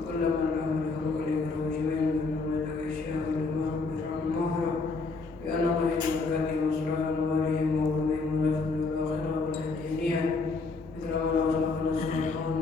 وكل من له من الخلق ليكره جميعا من ملك الشيخ الإمام برحمة المغفرة بأن الله بركاته وصلاة أنوارهم وغربهم ونفذ الآخرة والهدينية مثل ما أصلحنا الصالحون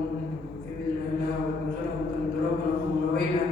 في بإذن الله والمسلم وتنضربنا ومنوينا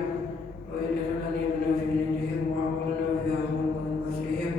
ويدخلني بنا في نيتهم وعملنا في أعمال ومسلهم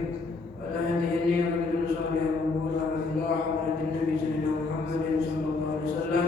ولا يهديني وكل صالح مقبولا إلى حضرة النبي سيدنا محمد صلى الله عليه وسلم.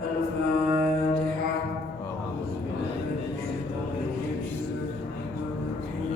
الفاتحة. أعوذ بالله من الشيطان الرجيم. بسم الله الرحمن الرحيم.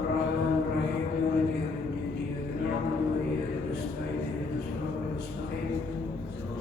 الرحمن الرحيم مالك يوم الدين إياك نعبد وإياك نستعين اهدنا الصراط المستقيم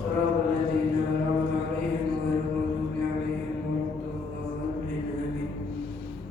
صراط الذين أنعمت عليهم غير المغضوب عليهم ولا الضالين آمين.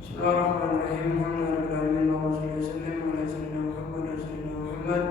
بسم الله الرحمن الرحيم. الحمد لله رب العالمين اللهم صل وسلم على سيدنا محمد وعلى سيدنا محمد.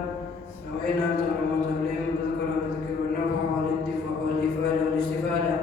نوينا تعلم وتعليم تذكر وتذكر النفع والانتفاع والإفادة والاستفادة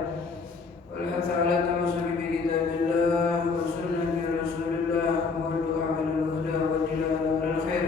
والحث على التمسك بكتاب الله وسنة رسول الله والدعاء على الهدى والجلال على الخير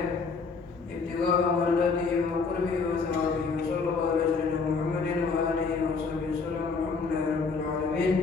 ابتغاء مرضاته وقربه وثوابه وصلى الله على سيدنا محمد وآله وصحبه وسلم. الحمد لله رب العالمين.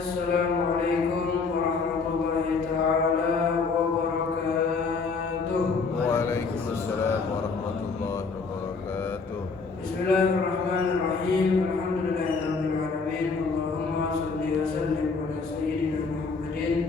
السلام عليكم ورحمة الله تعالى وبركاته. وعليكم السلام ورحمة الله وبركاته. بسم الله الرحمن الرحيم. الحمد لله رب العالمين. اللهم صل وسلم على سيدنا محمد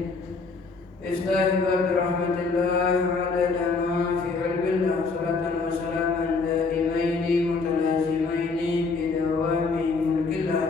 مفتاح باب رحمة الله عدد ما في علم الله صلاة وسلاما دائمين متلازمين بدوام ملك الله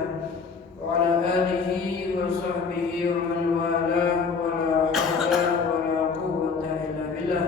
وعلى آله وصحبه ومن والاه ولا حول ولا قوة إلا بالله.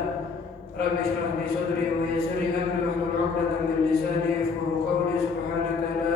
رب اشرح لي صدري ويسر لي أمري واحلل عقدة من لساني يفقهوا قولي. سبحانك لا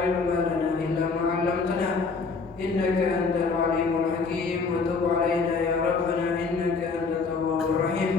علم لنا إلا ما علمتنا إنك أنت العليم الحكيم. وتب علينا يا ربنا إنك أنت التواب الرحيم.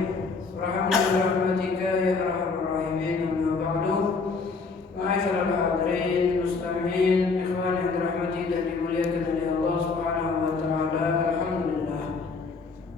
ارحمنا برحمتك يا أرحم الراحمين. أما بعد، معاشر الحاضرين المستمعين إخواني برحمتي التي muliakan oleh Allah Subhanahu wa taala. Alhamdulillah.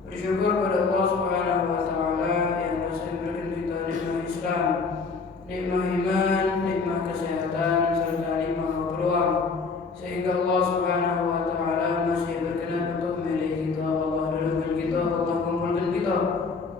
Bersyukur kepada Allah Subhanahu wa taala yang masih memberikan kita nikmat Islam, nikmat iman, nikmat kesehatan serta nikmat peluang sehingga Allah Subhanahu wa taala masih berkenan untuk memilih kita. Allah dudukkan kita, Allah kumpulkan kita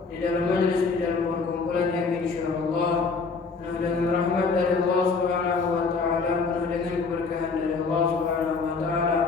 di dalam majlis, di dalam perkumpulan yang insyaallah penuh dengan rahmat dari Allah Subhanahu wa taala, penuh dengan keberkahan dari Allah Subhanahu wa taala.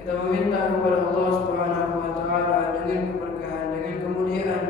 Kita meminta kepada Allah Subhanahu wa taala dengan keberkahan, dengan kemuliaan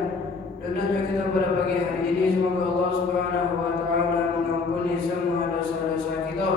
duduknya kita pada pagi hari ini, semoga Allah Subhanahu wa taala mengampuni semua dosa-dosa kita,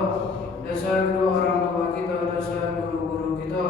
dosa kedua orang tua kita, dosa guru-guru kita.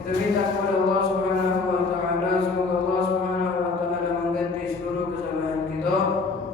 Kita minta kepada Allah Subhanahu wa taala semoga Allah Subhanahu wa taala mengganti seluruh kesalahan kita,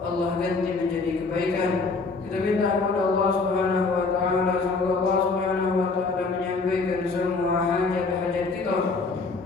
Allah ganti menjadi kebaikan. Kita minta kepada Allah Subhanahu wa taala semoga Allah Subhanahu wa taala menyampaikan semua hajat-hajat kita,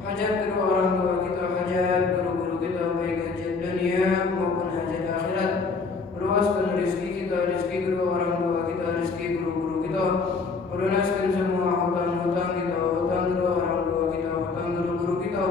hajat kedua orang tua kita, hajat guru-guru kita, baik hajat dunia maupun hajat akhirat. Luaskan rezeki kita, rezeki kedua orang tua kita, rezeki guru-guru kita. Lunaskan semua hutang-hutang kita, hutang kedua orang tua kita, hutang guru-guru kita.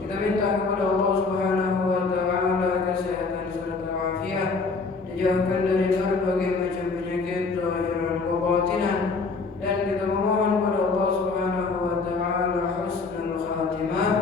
Kita minta kepada Allah Subhanahu wa taala kesehatan serta afiat, dijauhkan dari berbagai macam penyakit zahiran wa batinan, dan kita memohon kepada Allah Subhanahu wa taala husnul khatimah.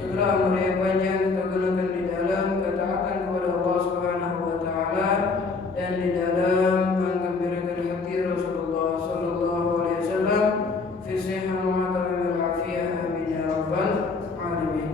Segera umur yang panjang kita gunakan di dalam ketaatan kepada Allah Subhanahu wa taala dan di dalam menggembirakan hati Rasulullah sallallahu alaihi wasallam fi sihhah wa tamamil afiyah. Amin ya rabbal alamin.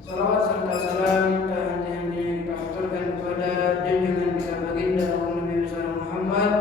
Salawat serta salam tak henti-hentinya kita haturkan kepada junjungan kita baginda Nabi besar Muhammad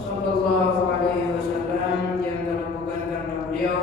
sallallahu alaihi wasallam, yang kalau bukan karena beliau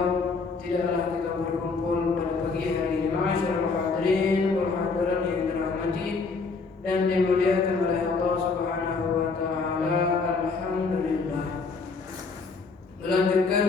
tidaklah kita berkumpul pada pagi hari ini. Ma'asyiral hadirin wal hadirat yang dirahmati dan dimuliakan oleh Allah Subhanahu wa taala. Alhamdulillah. Melanjutkan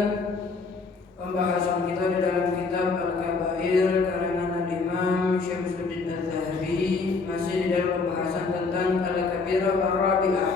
pembahasan kita di dalam kitab Al-Kabair karangan Imam Syamsuddin Al-Zahabi, masih di dalam pembahasan tentang Al-Kabirah Ar-Rabi'ah,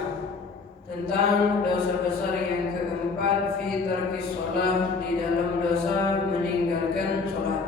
tentang dosa besar yang keempat, fi tarkis shalah, di dalam dosa meninggalkan salat.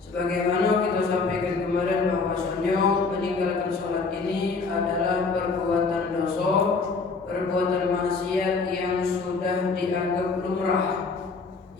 Sebagaimana kita sampaikan kemarin bahwasanya meninggalkan salat ini adalah perbuatan dosa, perbuatan maksiat yang sudah dianggap lumrah,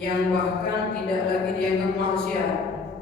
yang bahkan tidak lagi dianggap maksiat.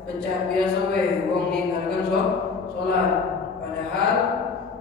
Pecah biasa wong ninggalkan sholat. Padahal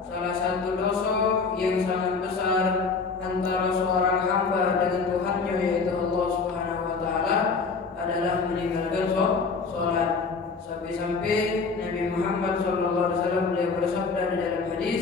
salah satu dosa yang sangat besar antara seorang hamba dengan Tuhannya, yaitu Allah Subhanahu wa taala, adalah meninggalkan sholat. Sampai-sampai Nabi Muhammad SAW beliau bersabda di dalam hadis,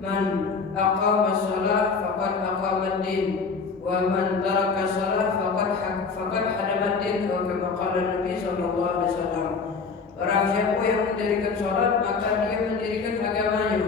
"Man aqama shalah faqad aqama ad-din, wa man taraka shalah faqad hadama ad-din." Atau kama qala Nabi SAW. Barang siapa yang mendirikan sholat, maka dia mendirikan agamanya.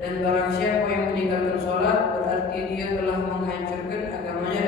Dan barang siapa yang meninggalkan sholat, berarti dia telah menghancurkan agamanya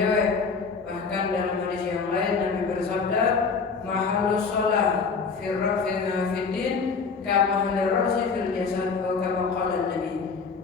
dewe. Bahkan dalam hadis yang lain Nabi bersabda, "Mahalus sholat fiddin kama halur ra'si fil jasad." Atau kama qala Nabi.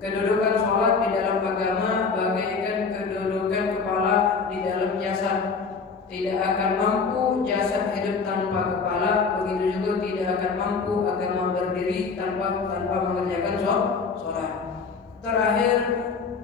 Kedudukan sholat di dalam agama bagaikan kedudukan kepala di dalam jasad. Tidak akan mampu jasad hidup tanpa kepala, begitu juga tidak akan mampu agama berdiri tanpa mengerjakan sholat. Terakhir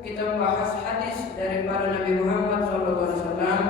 kita membahas hadis daripada Nabi Muhammad SAW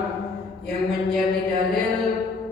yang menjadi dalil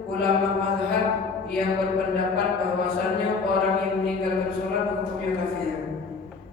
ulama mazhab yang berpendapat bahwasannya orang yang meninggalkan sholat hukumnya kafir.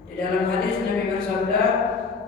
Di dalam hadis Nabi bersabda,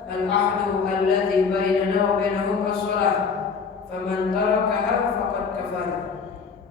"Al-ahdu alladhi bainana wa bainahum as-sholah. Faman tarakaha faqad kafar."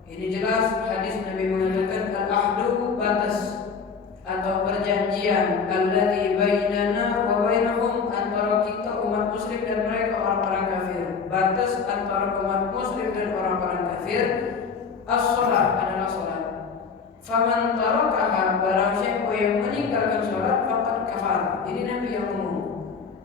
Ini jelas hadis Nabi mengatakan al-ahdu batas atau perjanjian alladzi bainana wa bainahum, antara kita umat muslim dan mereka orang-orang kafir. Batas antara umat muslim dan orang-orang kafir as-shalah adalah salat. Faman tarakaha, barang siapa yang meninggalkan salat, faqad kafar. Ini Nabi yang ngomong.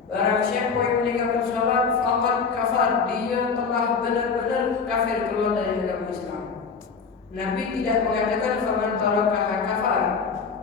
Barang siapa yang meninggalkan sholat, faqad kafar, dia telah benar-benar kafir, keluar dari agama Islam. Nabi tidak mengatakan faman tarakaha kafar,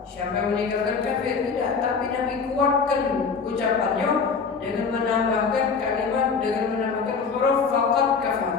siapa yang meninggalkan kafir, tidak. Tapi Nabi kuatkan ucapannya dengan menambahkan kalimat, dengan menambahkan huruf faqad kafar.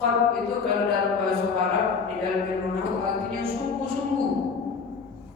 Qad itu kalau dalam bahasa Arab, di dalam ilmu nahwu artinya sungguh-sungguh.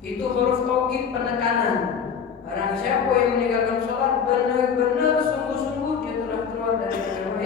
Itu huruf taukid, penekanan. Barang siapa yang meninggalkan sholat benar-benar sungguh-sungguh, dia telah keluar dari agama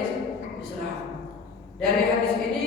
Islam. Dari hadis ini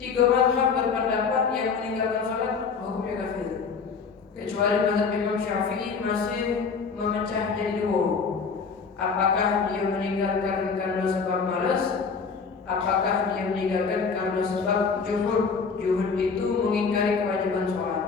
3 mazhab berpendapat yang meninggalkan sholat hukumnya kafir. Kecuali mazhab Imam Syafi'i masih memecah jadi 2. Apakah dia meninggalkan karena sebab malas? Apakah dia meninggalkan karena sebab juhud? Juhud itu mengingkari kewajiban sholat.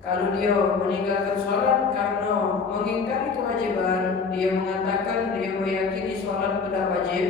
Kalau dia meninggalkan sholat karena mengingkari kewajiban, dia mengatakan dia meyakini sholat tidak wajib,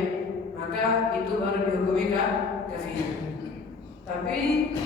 maka itu baru dihukumi kafir. Tapi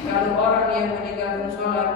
kalau orang yang meninggalkan sholat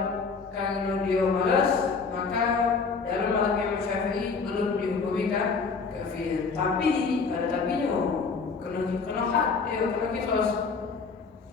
karena dia malas, maka dalam mazhab Imam Syafi'i belum dihukumi kafir. Tapi ada tapinya, kena hak dia, kena kisos.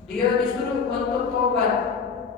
Dia disuruh untuk tobat.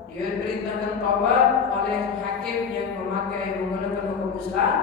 Dia diperintahkan taubat oleh hakim yang menggunakan hukum Islam.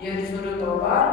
Dia disuruh taubat,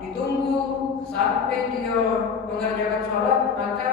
ditunggu sampai dia mengerjakan sholat, maka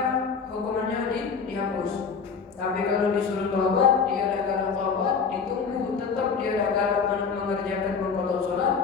hukumannya dihapus. Tapi kalau disuruh taubat, dia gagal taubat, ditunggu tetap dia gagal mengerjakan mengqadha sholat,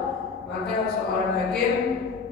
maka seorang hakim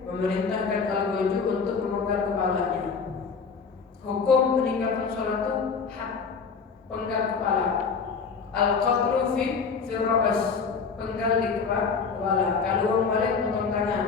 memerintahkan al-ghuju untuk memenggal kepalanya. Hukum meninggalkan sholat itu hak, penggal kepala. Al-qatru fi ra's, penggal di kepala. Kalau orang balik potong tangan,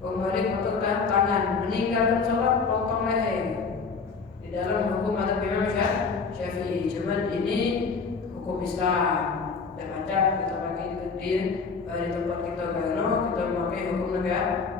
orang balik potong tangan. Meninggalkan sholat potong leher. Di dalam hukum mazhab Imam Syafi'i. Cuman ini hukum Islam. Dan macam kita pakai di tempat kita karena kita memakai hukum negara.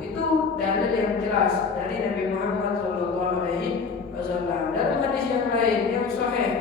Itu dalil yang jelas dari Nabi Muhammad SAW. Dalam hadis yang lain yang sahih,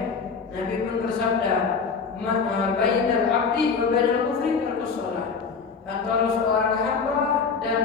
Nabi pun bersabda, "Bainal abdi wa bainal kufri tarkus shalah." Antara seorang hamba dan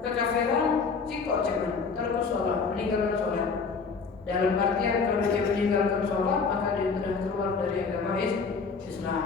kekafiran cuman tarkus shalah, meninggalkan sholat. Dalam artian kalau dia meninggalkan sholat, maka dia sudah keluar dari agama Islam.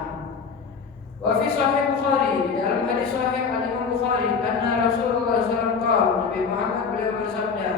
Wa fi sahih Bukhari, dalam hadis sahih Imam Bukhari, anna Rasulullah SAW Nabi Muhammad beliau bersabda,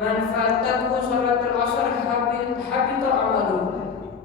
"Man fatathu shalatul asar habita amaluhu."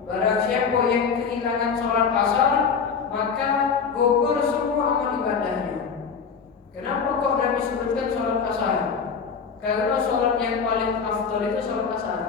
Barang siapa yang kehilangan sholat asar, maka gugur semua amal ibadahnya. Kenapa kok Nabi sebutkan sholat asar? Karena sholatnya yang paling afdal itu sholat asar.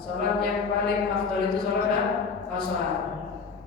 Sholat yang paling afdal itu sholat asar.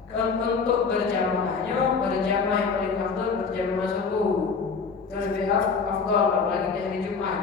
Untuk berjamaahnya, berjamaah yang paling afdal berjamaah subuh. Itu lebih afdal apalagi di hari Jumat.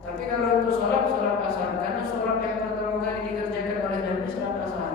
Tapi kalau untuk sholat asar, karena sholat yang pertama kali dikerjakan oleh Nabi sholat asar.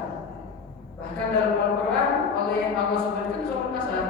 Bahkan dalam Al-Quran Allah yang Allah sebutkan sholat asar.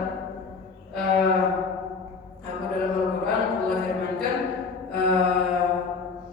Dalam Al-Quran Allah firmankan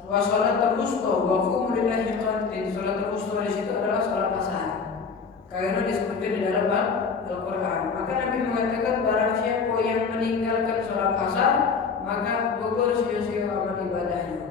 wa sholatul wusta wa qumu lillahi qanitin. Sholatul wusta di situ adalah sholat asar. Karena disebutkan di dalam Al-Quran. Maka Nabi mengatakan barang siapa yang meninggalkan sholat asar maka gugur sia-sia amal ibadahnya.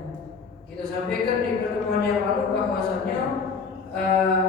Kita sampaikan di pertemuan yang lalu bahwasanya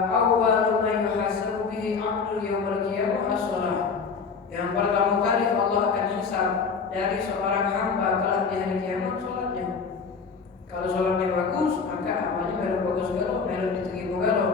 awwalu ma yuhasabu bihi 'abdu yaumil qiyamah as-shalah. Yang pertama kali Allah akan hisab dari seorang hamba kelak di hari kiamat sholatnya. Kalau sholatnya bagus maka amalnya bagus galau, diterima galau.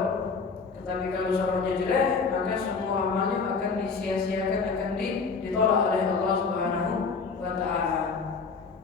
Tetapi kalau sholatnya jelek maka semua amalnya akan disia-siakan, akan ditolak oleh Allah Subhanahu wa Ta'ala.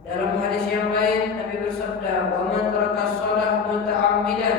Dalam hadis yang lain Nabi bersabda, "Wa man taraka shalah muta'ammidan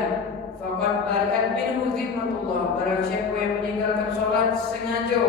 faqad bari'at minhu dhimmatullah." Barang siapa yang meninggalkan sholat sengaja,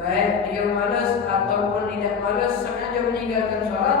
baik dia malas ataupun tidak malas, sengaja meninggalkan sholat,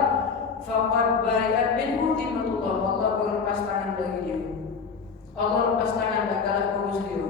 faqad bari'at minhu dhimmatullah. Allah berlepas tangan dari dia. Allah lepas tangan, tak galak bagus dia.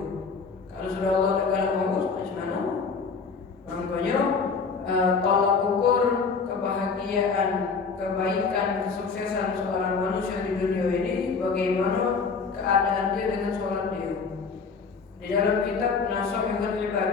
Kalau sudah Allah tak galak bagus, macam mana? Makanya tolak ukur kebahagiaan, kebaikan, kesuksesan seorang manusia di dunia ini bagaimana keadaan dia dengan sholat dia. Di dalam kitab Nasihul Ibad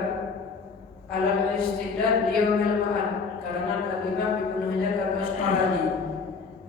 Al-Istidad Liyaumil Ma'ad karangan Al-Imam Ibnu Hajar Al-Asqalani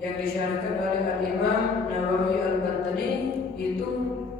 yang disyarahkan oleh Al-Imam Nawawi Al-Bantani, itu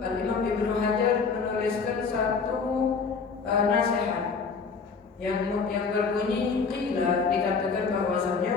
Al-Imam Ibnu Hajar menuliskan satu nasihat yang berbunyi, qila, dikatakan bahwasanya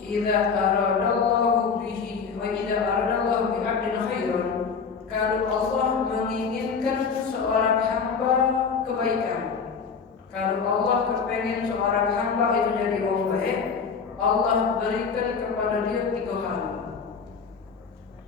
idza aradallahu bihi wa idza aradallahu bi 'abdin khairan, kalau Allah menginginkan seorang hamba kebaikan, kalau Allah kepengen seorang hamba itu jadi orang baik, Allah berikan kepada dia 3 hal.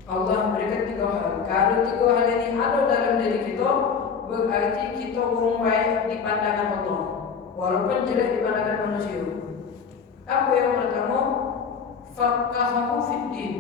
Allah berikan 3 hal. Kalau 3 hal ini ada dalam diri kita, berarti kita orang baik di pandangan Allah, walaupun jelek di pandangan manusia. Apa yang pertama? Faqahahu fid din.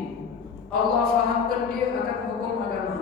Allah fahamkan dia akan hukum agama.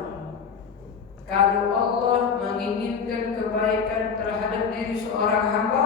Kalau Allah menginginkan kebaikan terhadap diri seorang hamba,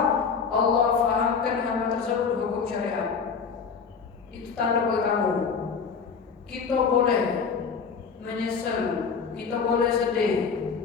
Allah fahamkan hamba tersebut hukum syariat. Itu tanda pertama. Kita boleh menyesal, kita boleh sedih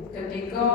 ketika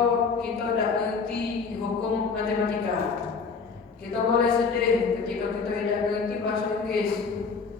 kita tidak mengerti hukum matematika. Kita boleh sedih ketika kita tidak mengerti bahasa Inggris.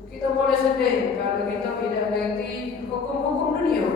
Kita boleh sedih kalau kita tidak mengerti hukum-hukum dunia.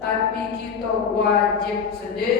Tapi kita wajib sedih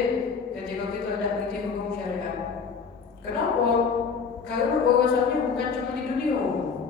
ketika kita tidak mengerti hukum syariat. Kenapa? Karena bahwasanya bukan cuma di dunia,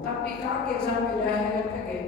tapi kaget sampai di akhirat kaget.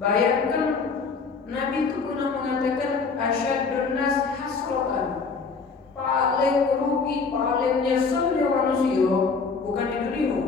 Bayangkan Nabi itu pernah mengatakan asyadun nas hasratan, paling rugi, paling nyeselnya manusia bukan di dunia,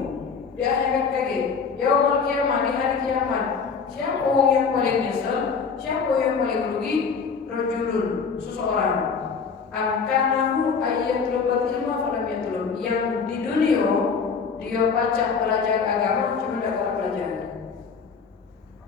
di akhirat kaget. Yaumul qiyamah, di hari kiamat, siapa orang yang paling nyesel? Siapa yang paling rugi? Rajulun, seseorang angkanahu ayatlubal ilma falam yatlub, yang di dunia dia baca belajar agama cuma tidak kalah belajar.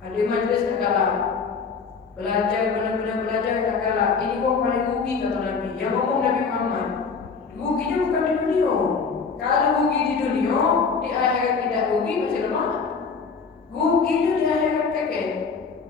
Ada majlis tak kalah, belajar benar-benar belajar tak kalah. Ini kok paling rugi kata Nabi. Yang ngomong Nabi Muhammad, ruginya bukan di dunia. Kalau rugi di dunia, di akhirat tidak rugi, masih lemah. Ruginya di akhirat kekeh,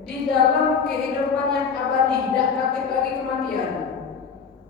di dalam kehidupan yang abadi, tidak kakek lagi kematian.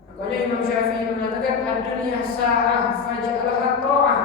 Makanya Imam Syafi'i mengatakan ad-dunya sa'ah faj'alha ta'ah.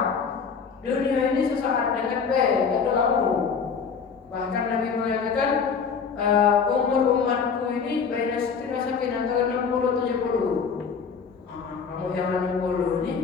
Dunia ini sesaat dengan baik, tidak lama. Bahkan Nabi mengatakan umur umatku ini baina sitina sampai antara 60-70. Kamu yang 60 ini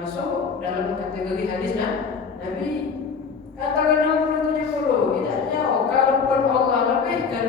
masuk dalam kategori hadis Nabi antara 60-70. Tidak jauh. Kalaupun Allah lebihkan,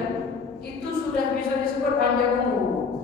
itu sudah bisa disebut panjang umur.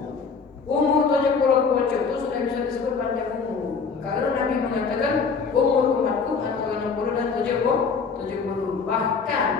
Umur 70 pojok itu sudah bisa disebut panjang umur. Kalau Nabi mengatakan umur umatku antara 60 dan 70. Bahkan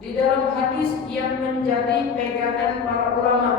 di dalam hadis yang menjadi pegangan para ulama.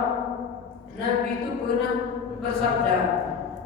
Nabi itu pernah bersabda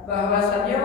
bahwasanya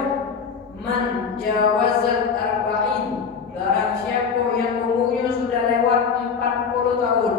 man jawazal arba'in, barang siapa yang umurnya sudah lewat 40 tahun.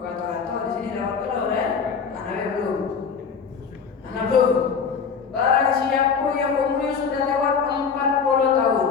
Kata-kata di sini lewat berapa ya? Anak belum. Barang siapa yang umurnya sudah lewat 40 tahun,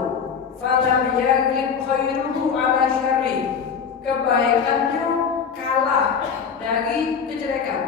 falam yaglib khairuhu ala syarri, kebaikannya kalah dari kejelekan.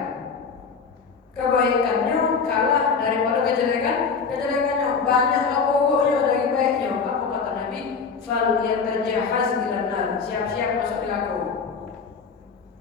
Kebaikannya kalah daripada kejelekannya banyaklah pokoknya dari baiknya. Apa kata Nabi? Fal yatajahaz ilan nar, siap-siap masuk neraka.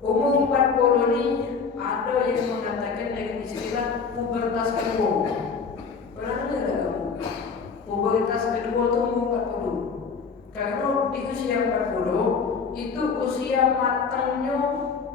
Umur 40 ini ada yang mengatakan dengan istilah pubertas kedua. Pernah dengar tak kamu? Pubertas kedua itu umur 40. Karena di usia 40 itu usia matangnya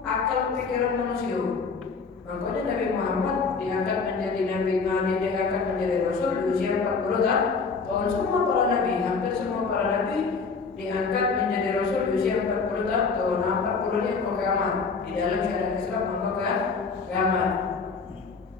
akal pikiran manusia. Makanya Nabi Muhammad diangkat menjadi Nabi, diangkat menjadi Rasul di usia 40 tahun. Semua para Nabi, hampir semua para Nabi diangkat menjadi Rasul di usia 40 tahun. 40 ini kiamat. Di dalam syariat Islam maka kiamat.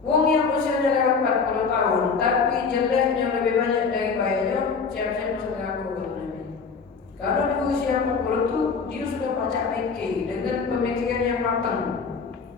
Wong yang usianya lewat 40 tahun tapi jeleknya lebih banyak dari baiknya, siap-siap masuk neraka kata Nabi. Karena di usia 40 itu dia sudah baca fikih dengan pemikiran yang matang.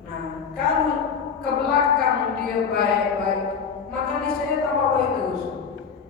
Nah, kalau ke belakang dia baik-baik, maka niscaya tambah baik terus.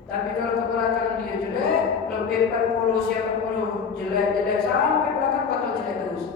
Tapi kalau ke belakang dia jelek, lebih 40 siapa 40 jelek sampai belakang bakal jelek terus.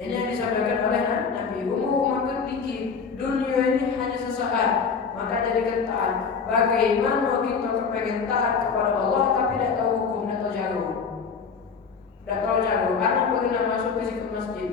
Ini yang disampaikan oleh Nabi. Umur makan dikit, dunia ini hanya sesaat, maka jadikan taat. Bagaimana kita kepengen taat kepada Allah tapi tidak tahu hukum, tidak tahu jago. Tidak tahu jago. Anak pernah masuk ke masjid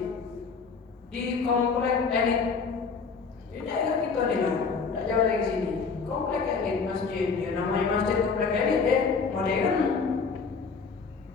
di komplek elit. Ini daerah kita nih, tidak jauh dari sini. Komplek elit masjid, dia namanya masjid komplek elit modern.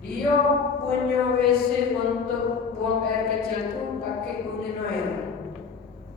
Dia punya WC untuk buang air kecil tuh pakai urinoir,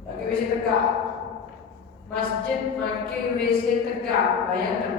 pakai WC tegak. Masjid pakai WC tegak, bayangkan.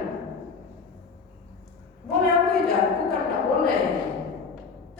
Boleh apa tidak? Bukan tak boleh.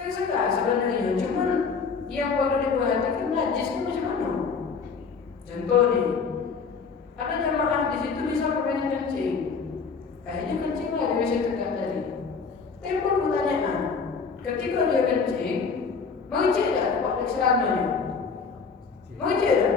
Tegak sebenarnya, cuman yang perlu diperhatikan najisnya macam mana. Contoh nih, ada jamaah di situ bisa pengen kencing, akhirnya kencing lah di WC tegak tadi. Timbul pertanyaan, ketika dia kencing, mengecek tak tempat selamanya? Mengecek tak?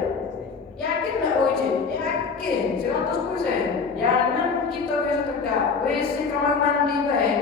Yakin tak mengecek? Yakin, 100%. Jangan kita WC tegak, WC kamar mandi baik.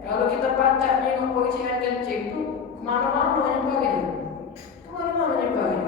Kalau kita pacak nengok pengecekan kencing itu kemana-mana nyempangnya, kemana-mana nyempangnya.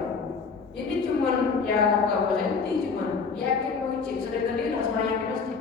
Ini cuman ya apa senti, cuman yakin mengecek. Sedangkan dia nak sembahyang di masjid.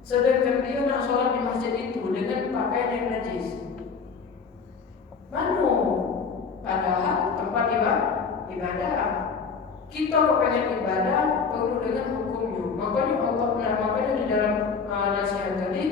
Sedangkan dia nak sholat di masjid itu dengan pakaian yang najis. Mana? Padahal tempat ibadah. Kita kepengen ibadah perlu dengan hukumnya. Makanya di dalam nasihat tadi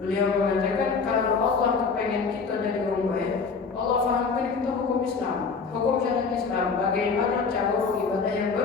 beliau mengatakan kalau Allah kepengen kita jadi orang baik, Allah fahamkan kita hukum Islam, hukum syariat Islam, bagaimana cara ibadah yang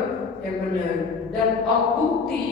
benar. Dan bukti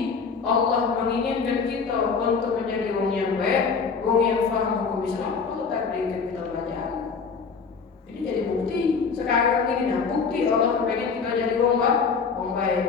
Allah menginginkan kita untuk menjadi orang yang baik, orang yang faham hukum Islam. Allah takdirkan kita belajar. Ini jadi bukti. Sekarang ini bukti Allah pengen kita jadi orang baik.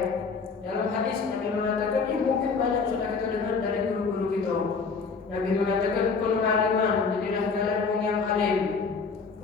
Dalam hadis Nabi mengatakan, ini mungkin banyak sudah kita dengar dari guru-guru kita. Nabi mengatakan, kun aliman, jadilah kalian orang yang alim,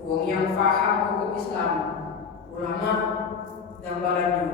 orang yang faham hukum Islam. Ulama gambarannya.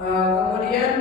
Kemudian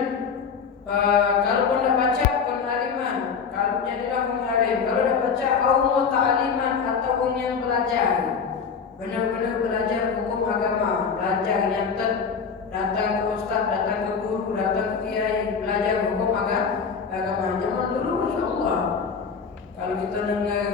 kalau pun dah baca kun aliman, kalau jadilah orang alim. Kalau dah baca au ta'aliman atau orang yang belajar, benar-benar belajar hukum agama, belajar nyatet, datang ke ustaz, datang ke guru, datang ke kiai, belajar hukum agama. Zaman dulu Masya Allah, kalau kita dengar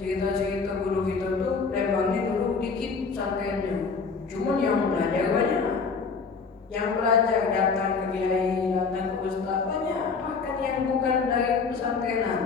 cerita-cerita guru kita tuh Lembang ini dulu dikit santainya, cuman yang belajar banyak. Yang belajar datang ke kiai, datang ke ustaz banyak. Bahkan yang bukan dari pesantrenan.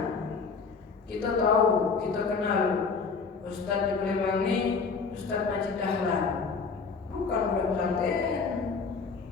Kita tahu, kita kenal ustaz di Lembang ini, Ustaz Majid Dahlan. Bukan budak pesantren,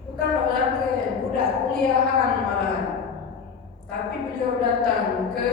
bukan budak pesantren, budak kuliahan malahan. Tapi beliau datang ke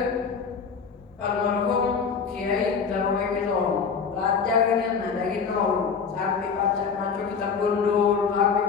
almarhum Kiai Darwai Milong, belajar dari nol sampai baca kitab gundul, sampai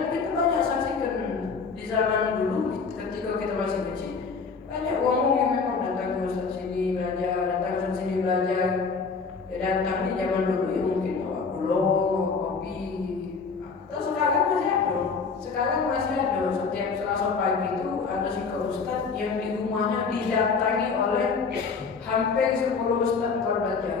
hampir 10 ustaz tempat belajar.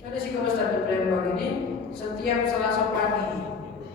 Ada si ustaz di Palembang ini setiap Selasa pagi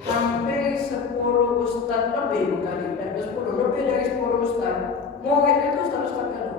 hampir 10 ustaz lebih kali, dan 10 lebih dari 10 ustaz. Murid itu ustaz-ustaz kalau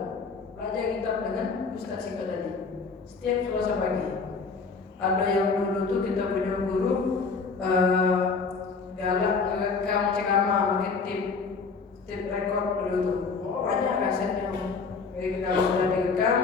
belajar kitab dengan ustaz Sika tadi setiap Selasa pagi. Ada yang dulu tuh kita punya guru galak ngerekam ceramah pakai tip record dulu tuh. Oh, banyak kasetnya. Jadi kalau sudah direkam,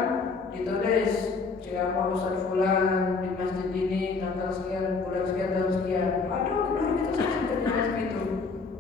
ditulis ceramah Ustaz Fulan di masjid ini tanggal sekian, bulan sekian, tahun sekian. Aduh, dulu kita sering kerja segitu.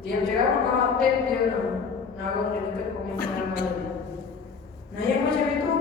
Tiap ceramah kalau tape dia naruh di dekat pemikiran tadi. Nah, yang macam itu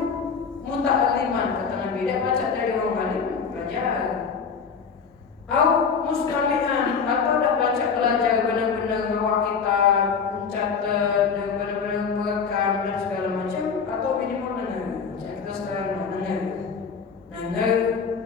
muta'aliman kata Nabi, tidak baca dari orang alim, belajar. Au mustami'an, atau tidak baca belajar benar-benar ngawak kitab, mencatat dan benar-benar merekam dan segala macam, atau minimal dengar. Kita sekarang dengar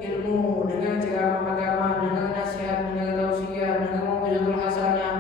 ilmu, dengar ceramah agama, dengar nasihat, dengar tausiah, dengar mau'izatul hasanah,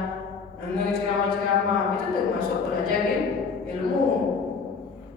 dengar ceramah-ceramah, itu termasuk belajar ilmu.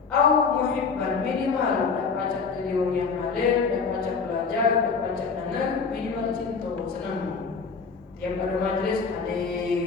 Au muhibban, minimal tidak baca jadi orang yang alim, tidak baca belajar, tidak baca dengar, minimal cinta, senang. Tiap ada majlis hadir,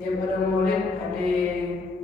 tiap ada maulid hadir,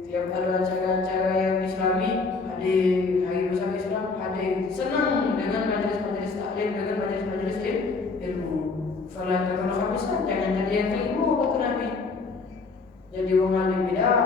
tiap ada acara-acara yang islami hadir, hari besar Islam hadir, senang dengan majlis-majlis taklim, dengan majlis-majlis ilmu. Fala takunu khabisan, jangan jadi yang kelima kata Nabi. Jadi orang alim tidak,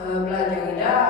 belajar tidak,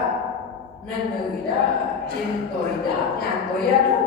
nengar tidak, cinta tidak, ngato ya tuh.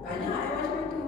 Banyak macam itu.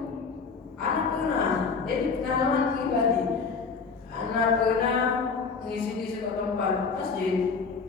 Anak pernah, jadi pengalaman pribadi. Anak pernah ngisi di sebuah tempat masjid.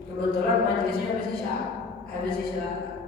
Kebetulan majelisnya habis isya.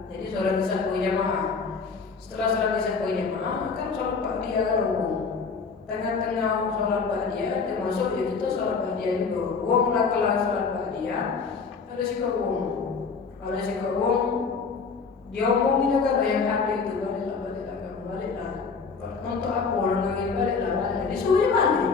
Jadi sholat isya berjamaah. Setelah sholat isya berjamaah, kan sholat ba'diyah kalau tengah-tengah sholat ba'diyah termasuk ya kita sholat ba'diyah juga. Wong lah kelar sholat ba'diyah, ada si kawung. Ada si kawung, dia omongin juga yang hadir itu baliklah. Untuk apa orang ingin baliklah. Disuruh balik.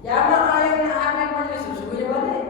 Jamaah yang nak hadir majlis disuruh balik.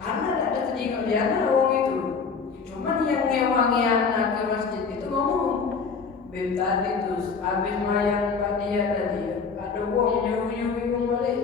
Karena tidak ada terjengkel di anak orang itu. Cuman yang ngewangi anak ke masjid itu ngomong, bim tadi terus habis mayang ba'diyah tadi ada uang nyuruh balik.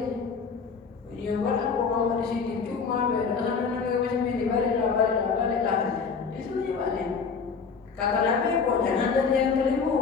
Dia balik orang di sini cuma beda sana negara macam ini baliklah. Disuruh balik. Kata Nabi, kok jangan jadi yang kelima.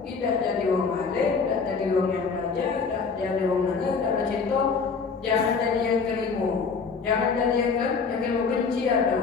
Tidak jadi orang alim, tidak jadi orang yang belajar, tidak jadi orang dengar, tidak ada cinta. Jangan jadi yang kelima. Jangan jadi yang kelima benci ada.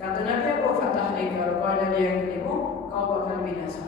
Kata Nabi, apa fatah kalau kau jadi yang kelima, kau bakal binasa.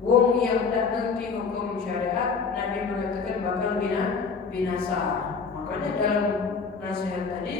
Wong yang tidak mengerti hukum syariat, Nabi mengatakan bakal binasa. Makanya dalam nasihat tadi,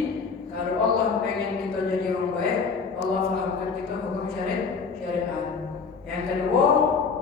kalau Allah pengen kita jadi orang baik, Allah fahamkan kita hukum syariat. Yang kedua,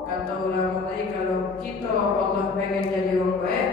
kata ulama tadi, kalau kita Allah pengen jadi orang baik,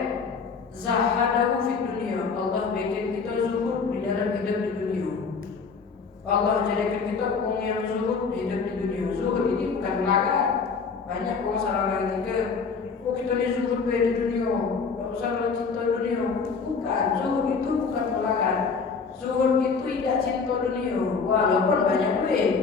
zahadahu fid dunia, Allah bikin kita zuhud di dalam hidup di dunia. Allah jadikan kita orang yang zuhud hidup di dunia. Zuhud ini bukan larat. Banyak orang salah mengerti, oh kita ni zuhud di dunia, tak usah cinta dunia. Bukan, zuhud itu bukan melarat. Zuhud itu tidak cinta dunia, walaupun banyak duit.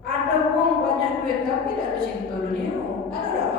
Ada orang banyak duit tapi tidak ada cinta dunia. Ada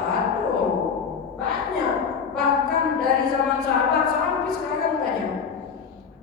banyak. Bahkan dari zaman sahabat sampai sekarang banyak.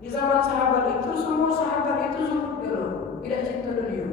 Di zaman sahabat itu semua sahabat itu zuhud dulu, tidak cinta dunia.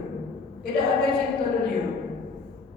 Tidak ada cinta dunia.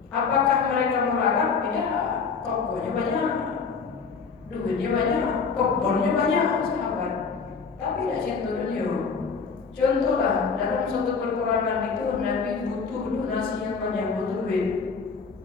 Apakah mereka melarat? Tidak. Tokonya banyak, duitnya banyak, kebunnya banyak sahabat, tapi tidak cinta dunia. Contohlah dalam satu peperangan itu Nabi butuh donasi yang banyak, butuh duit.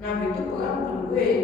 Nabi itu perang butuh duit,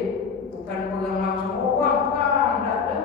bukan perang langsung perang, ada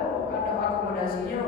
akomodasinya.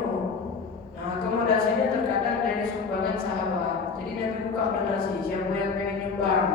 Nah, akomodasinya terkadang dari sumbangan sahabat. Jadi Nabi buka donasi, siapa yang pengen nyumbang,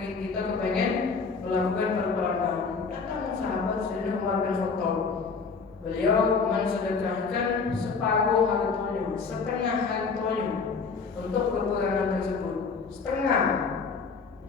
kita kepengen melakukan peperangan. Datang sahabat Sayyidina Umar bin Khattab. Beliau mensedekahkan separuh hartanya, setengah hartanya untuk peperangan tersebut. Setengah.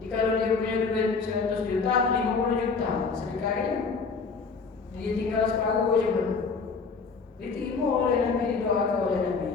Jadi kalau dia punya duit 100 juta, 50 juta sedekahnya. Dia tinggal separuh aja pun. Diterima oleh Nabi, didoakan oleh Nabi.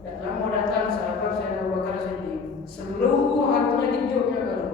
Dan lama datang sahabat Sayyidina Abu Bakar Siddiq. Seluruh hartanya dijualnya kalau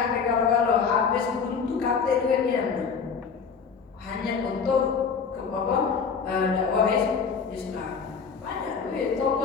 sedekah ke kalau habis untuk kate duitnya hanya untuk dakwah Islam. Banyak duit toko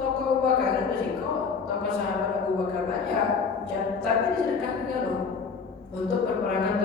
Abu Bakar itu sih kok toko sahabat Abu Bakar banyak, tapi disedekahkan kalau untuk perperangan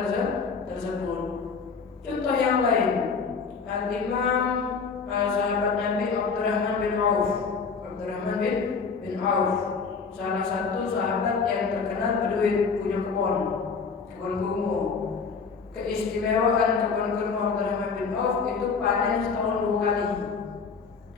tersebut. Contoh yang lain, Imam sahabat Nabi Abdurrahman bin Auf, salah satu sahabat yang terkenal berduit, punya kebun kurma. Keistimewaan kebun kurma Abdurrahman bin Auf itu panen setahun 2 kali.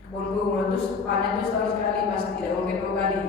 Kebun kurma itu panen itu setahun sekali, pasti tidak mungkin 2 kali.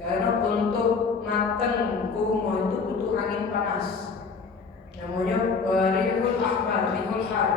Karena untuk matang kurma itu butuh angin panas. Namanya rihul ahmar, rihul har.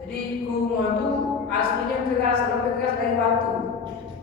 Jadi kurma itu aslinya keras, lebih keras dari batu.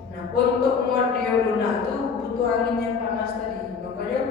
Nah, untuk muat dia lunak itu butuh angin yang panas tadi. Makanya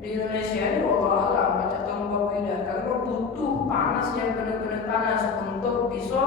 di Indonesia ini Allah macam tombol beda karena butuh panas yang benar-benar panas untuk bisa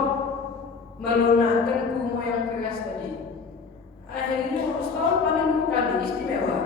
melunakkan kurma yang keras tadi. Akhirnya setahun paling 2 kali, istimewa.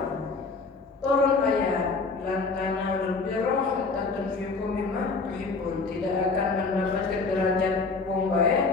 Turun ayat lan tanalul birra hatta tunfiqu mimma tuhibbun, tidak akan mendapatkan derajat wong baik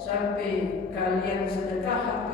sampai kalian sedekah harta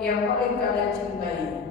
yang paling kalian cintai.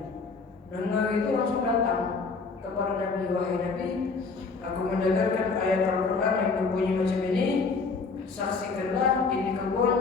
Dengar itu langsung datang kepada Nabi, wahai Nabi, aku mendengarkan ayat Al-Quran yang berbunyi macam ini, saksikanlah ini kebun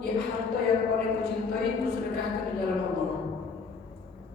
yang harta yang paling kucintai kusedekahkan di jalan Allah.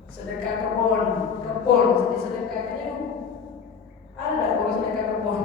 Sedekah kebun disedekahkannya ada orang sedekah kebun.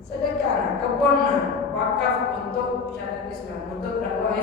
Sedekah kebun wakaf untuk syariat Islam, untuk dakwah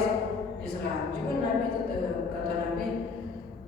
Islam. Cuma Nabi tetap kata Nabi,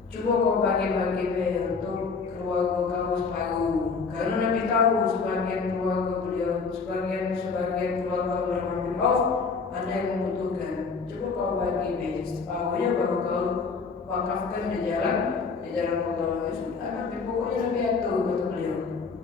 coba kau bagi-bagi untuk keluarga kau separuh. Karena Nabi tahu sebagian keluarga beliau, sebagian keluarga Abdurrahman bin Auf ada yang membutuhkan. Coba kau bagi separuhnya baru kau wakafkan di jalan Allah. Sudah Nabi, pokoknya Nabi atur kata beliau.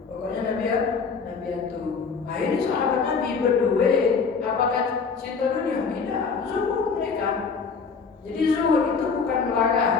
Pokoknya Nabi atur. Nah ini sahabat Nabi berduit. Apakah cinta dunia? Tidak. Zuhud mereka. Jadi zuhud itu bukan melarang.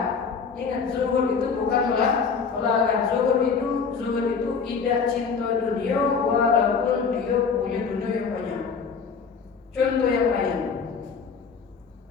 Ingat, zuhud itu bukan melarang. Zuhud itu tidak cinta dunia walaupun dia punya dunia yang banyak. Contoh yang lain,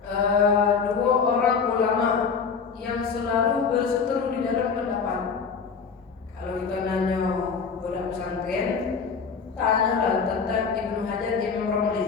2 orang ulama yang selalu berseteru di dalam pendapat. Kalau kita nanya budak pesantren, tanyalah tentang Ibnu Hajar, Imam Romli.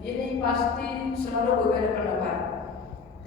Ini pasti selalu berbeda pendapat.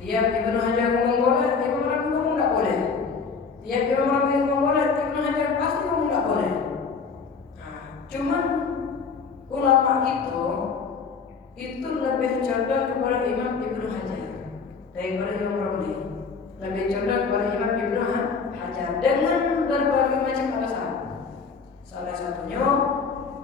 Tiap Ibnu Hajar ngomong boleh, Imam Romli ngomong tidak boleh. Tiap Imam Romli ngomong boleh, Ibnu Hajar pasti ngomong tidak boleh. Nah, cuman ulama itu lebih condong kepada Imam Ibnu Hajar daripada Imam Romli. Lebih condong kepada Imam Ibnu Hajar dengan berbagai macam alasan. Salah satunya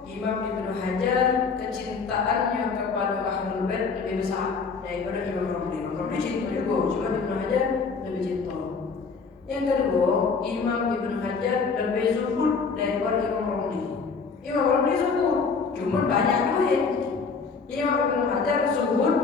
Imam Ibnu Hajar kecintaannya kepada Ahlul Bait lebih besar daripada Imam Romli. Imam Romli cinta juga, cuma Ibnu Hajar lebih cinta. Yang kedua, Imam Ibnu Hajar lebih zuhud daripada Imam Romli. Imam Romli zuhud, cuma banyak duit. Imam Ibnu Hajar zuhud,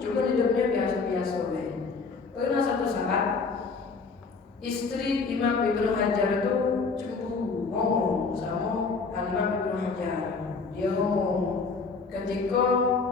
cuma hidupnya biasa-biasa. Pernah satu saat istri Imam Ibnu Hajar itu cemburu, ngomong sama Imam Ibnu Hajar. Dia ngomong ketika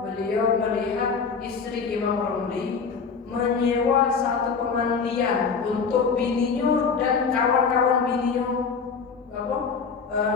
beliau melihat istri Imam Romli menyewa satu pemandian untuk bininya dan kawan-kawan bininya,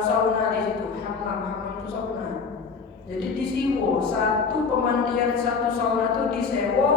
sauna di situ, hammam itu sauna. Jadi disewa satu pemandian, satu sauna itu disewa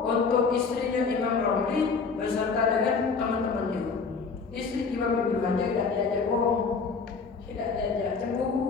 untuk istrinya Imam Romli beserta dengan teman-temannya. Istri Imam Ibnu Hajar tidak diajak ngomong, tidak diajak cemburu.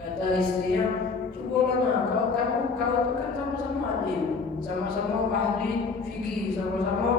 Kata istrinya, coba kalau kau itu kan sama-sama alim, sama-sama ahli fikih, sama-sama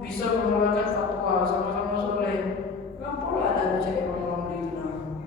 bisa mengeluarkan fatwa, sama-sama soleh. Kenapa ada cewek Imam Romli itu?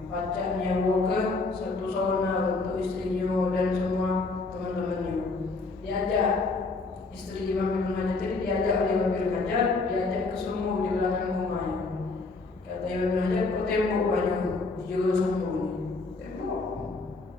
Pacarnya ke satu sauna untuk istrinya dan semua teman-temannya. Diajak istri Imam Ibnu Hajar tadi, diajak oleh Imam Ibnu Hajar, diajak ke sumur di belakang rumahnya. Kata Imam Ibnu Hajar, kok tembok banyak juga sumur. Tembok.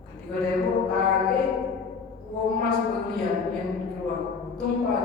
Ketika tembok tarik emas berlian yang keluar, tumpah.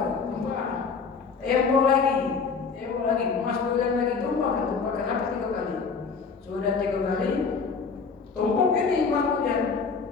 Tembok lagi, emas berlian lagi tumpah. Kenapa 3 kali?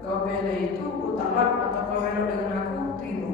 kau pilih itu utama atau kau belok dengan aku terima.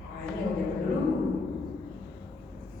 Nah, ini udah dulu.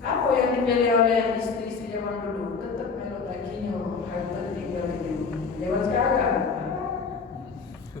Apa yang dipilih oleh istri-istri zaman dulu? Tetap melok lakinya, harta tinggal di zaman sekarang.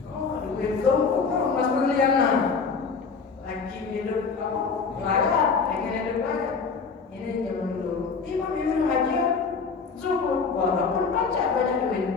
Oh, duit tuh, mas berliana. Laki hidup apa? Larat, pengen hidup larat. Ini zaman dulu. Imam Ibn Hajar, zuhud, walaupun pacak banyak duit.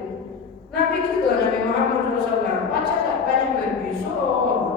Nabi kita, Nabi Muhammad SAW, pacak tak banyak duit. Bisa,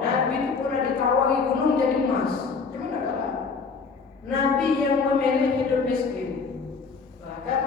Nabi itu pernah ditawari gunung jadi emas. Cuma tak kalah. Nabi yang memilih hidup miskin. Bahkan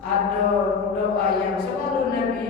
ada doa yang selalu Nabi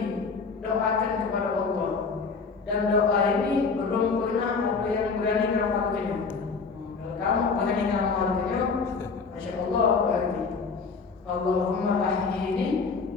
doakan kepada Allah. Dan doa ini belum pernah ada yang berani ngamalkannya. Kalau kamu berani ngamalkannya, Masya Allah berarti Allahumma ahyini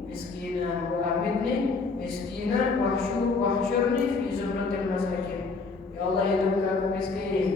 miskinan wa amitni miskinan wahsyurni fi zumratil masakin. Ya Allah, hidupkan aku miskin,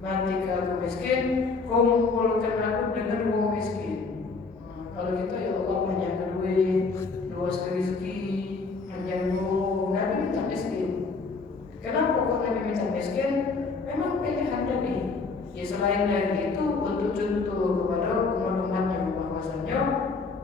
matikan aku miskin, kumpulkan aku dengan orang miskin. Kalau gitu ya Allah, banyak duit, luas rezeki, panjang umur. Nabi minta miskin. Kenapa kok Nabi minta miskin? Memang pilihan Nabi. Ya selain dari itu, untuk contoh kepada umat-umatnya bahwasanya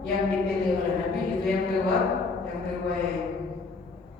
yang dipilih oleh Nabi itu yang terbaik.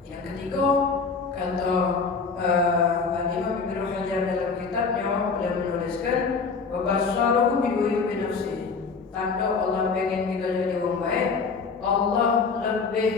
Yang ketiga, kata Imam Ibn Hajar dalam kitabnya, beliau menuliskan wabassarahu bi nafsi. Tanda Allah pengen kita jadi orang baik, Allah lebih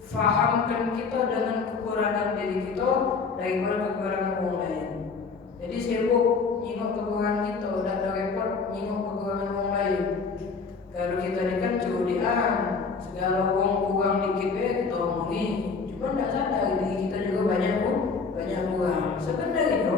fahamkan kita dengan kekurangan diri kita daripada kekurangan orang lain. Jadi sibuk nyingok kekurangan kita, tak ada repot nyingok kekurangan orang lain. Kalau kita ni kan curian, segala orang kurang dikit kita omongi. Cuma tak sadar diri kita juga banyak kurang. Sebenarnya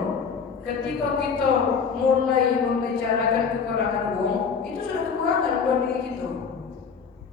ketika kita mulai membicarakan kekurangan orang, itu sudah kekurangan buat diri kita.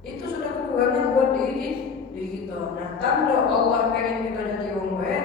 Itu sudah kekurangan buat diri kita. Nah, tanda Allah pengen kita jadi orang baik,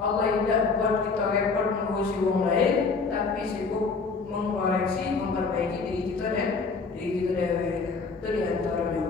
Allah tidak buat kita repot mengurusi orang lain, tapi sibuk mengoreksi, memperbaiki diri kita dan diri kita dewe. Itu di antaranya.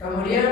Kemudian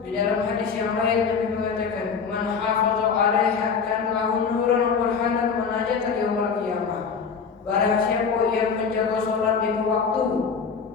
di dalam hadis yang lain Nabi mengatakan, man hafaza 'alaiha kan lahu nurun wa burhanan manajat yaumil qiyamah. Barang siapa yang menjaga salat di waktu,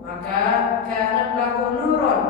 maka kanat lahu nurun,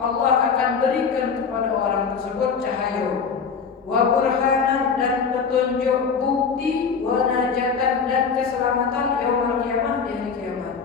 Allah akan berikan kepada orang tersebut cahaya, wa burhanan dan petunjuk bukti, wa najatan dan keselamatan yaumil qiyamah di hari kiamat.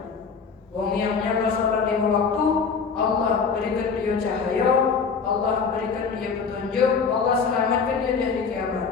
Wong yang menjaga salat di waktu, Allah berikan dia cahaya, Allah berikan dia petunjuk, Allah selamatkan dia di hari kiamat.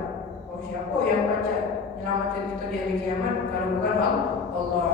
Oh, siapa yang baca menyelamatkan kita di hari kiamat kalau bukan Allah?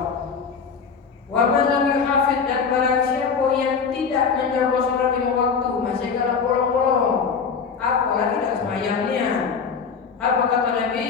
Wa man lam yuhafid, dan barang siapa yang tidak menjaga salat lima waktu, masih kalah bolong-bolong, apalagi tidak semayangnya. Apa kata Nabi?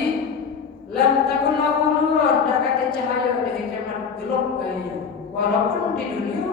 Lam takun lahu nurun, tak ada cahaya di hari kiamat, gelap kayaknya. Walaupun di dunia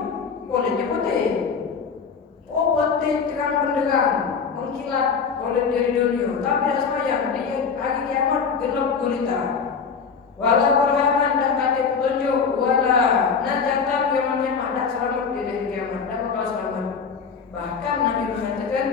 kulitnya putih, putih terang benderang, mengkilat kulit dari dunia, tapi tidak semayang, di hari kiamat gelap gulita. Wala burhanan, dan ada petunjuk, wala najatan yang tak selamat di hari kiamat, tak bakal selamat. Bahkan Nabi mengatakan,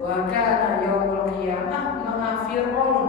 wa kana yaumul qiyamah ma'a Fir'aun.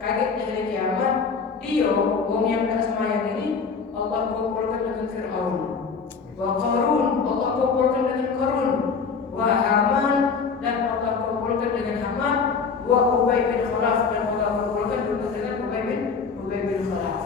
Kaget di hari kiamat, dia wong yang tak semayang ini Allah kumpulkan dengan Fir'aun, wa Qarun, Allah kumpulkan dengan Qarun, wa Haman, dan Allah kumpulkan dengan Haman, wa Ubay bin Khalaf, dan Allah kumpulkan juga dengan Ubay bin Khalaf.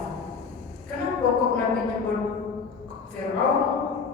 Kenapa kok Nabi nyebut Fir'aun,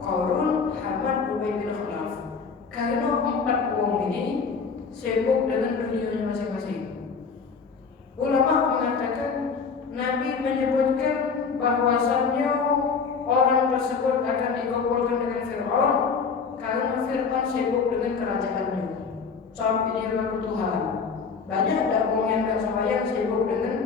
Qarun, Haman, Ubay bin Khalaf? Karena empat orang ini sibuk dengan dunianya masing-masing. Ulama mengatakan Nabi menyebutkan bahwasannya orang tersebut akan dikumpulkan dengan Fir'aun karena Fir'aun sibuk dengan kerajaannya, sampai dia mengaku Tuhan. Banyak ada orang yang tak sembahyang sibuk dengan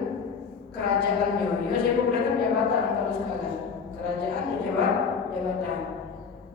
kerajaannya, dia sibuk dengan jabatan. Kalau sekarang kerajaan jabatan.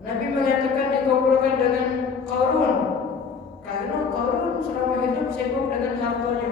Nabi mengatakan dikumpulkan dengan Qarun karena Qarun selama hidup sibuk dengan hartanya.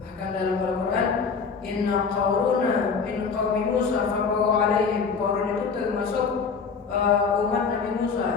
Bahkan dalam Al-Quran, inna Qaruna min qaumi Musa fabagha alaihim. Qarun itu termasuk umat Nabi Musa,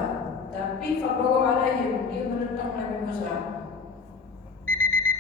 tapi fabagha alaihim, dia menentang Nabi Musa.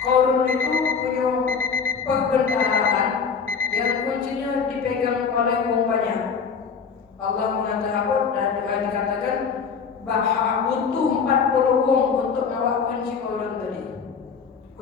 Qarun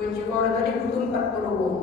kunci qora tadi butuh 40 wong.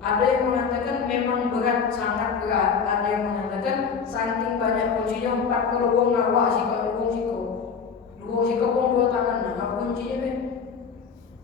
Ada yang mengatakan memang berat, sangat berat. Ada yang mengatakan saking banyak kuncinya 40 wong ngawak siko dua siko wong dua tangan. Nah, kuncinya nih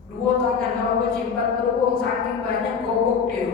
dua tangan kalau kunci 40 wong saking banyak gobok dia.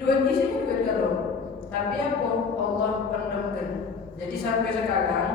Duit isinya duit galon. Tapi apa? Allah pendamkan. Jadi sampai sekarang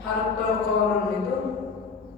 harta Qarun itu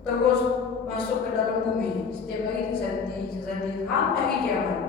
terus masuk ke dalam bumi. Setiap hari sesenti sampai hari kiamat.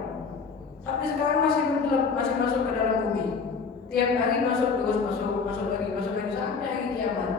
Tapi sekarang masih masuk ke dalam bumi. Tiap hari masuk lagi sampai hari kiamat.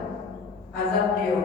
Azab dia.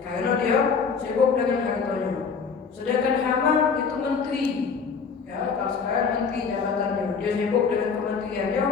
Karena dia sibuk dengan hartanya. Sedangkan Haman itu menteri. Ya, kalau sekarang menteri jabatannya. Dia sibuk dengan kementeriannya,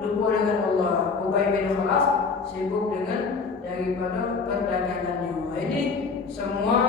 lupa dengan Allah. Ubay bin Khalaf sibuk dengan daripada perdagangannya. Ini semua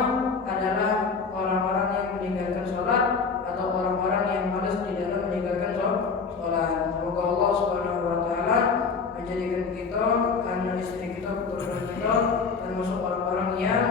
adalah orang-orang yang meninggalkan sholat atau orang-orang yang malas di dalam meninggalkan sholat. Semoga Allah Subhanahu wa taala menjadikan kita, anak istri kita, keturunan kita termasuk orang-orang yang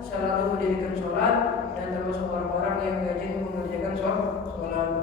selalu mendirikan sholat dan termasuk orang-orang yang rajin mengerjakan sholat.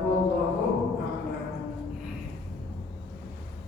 Wallahu a'lam.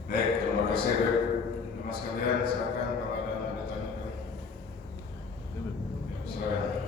Baik, terima kasih Beb. Mas kalian silakan kalau ada tanya. Silakan.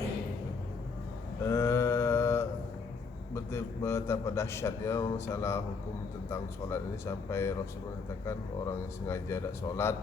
Betapa dahsyatnya masalah hukum tentang sholat ini sampai Rasul mengatakan orang yang sengaja tidak sholat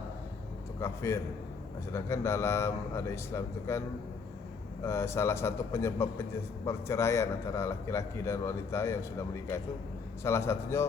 itu kafir. Nah, sedangkan dalam ada Islam itu kan salah satu penyebab perceraian antara laki-laki dan wanita yang sudah menikah itu salah satunya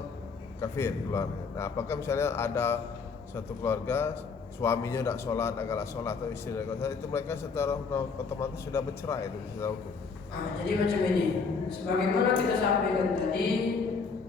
kafir keluarga. Nah, apakah misalnya ada suatu keluarga suaminya tidak sholat, agak sholat atau istri tidak sholat, itu mereka secara otomatis sudah bercerai itu secara hukum. Jadi macam ini, sebagaimana kita sampaikan tadi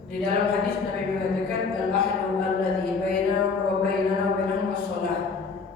di dalam hadis Nabi mengatakan al-ahlu alladhi baina wa bainana wa bainahum as-shalah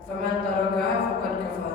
faman tarakaha faqad kafar.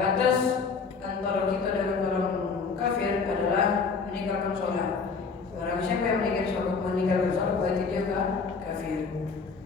Batas antara kita dengan orang kafir adalah meninggalkan sholat. Barang siapa yang meninggalkan sholat berarti dia kafir.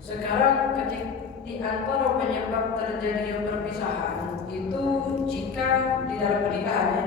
Sekarang ketika di antara penyebab terjadinya perpisahan itu jika di dalam pernikahan,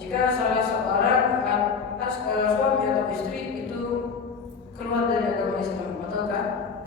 jika salah seorang suami atau istri itu keluar dari agama Islam atau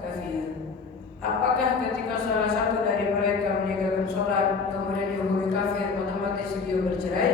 kafir. Apakah ketika salah satu dari mereka meninggalkan sholat kemudian dihukumi kafir otomatis dia bercerai?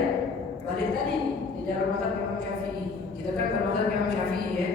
Balik tadi di dalam mazhab Imam Syafi'i. Kita kan bermazhab Imam Syafi'i ya.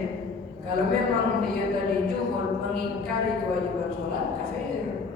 Kalau memang dia tadi juhud mengingkari kewajiban sholat, kafir.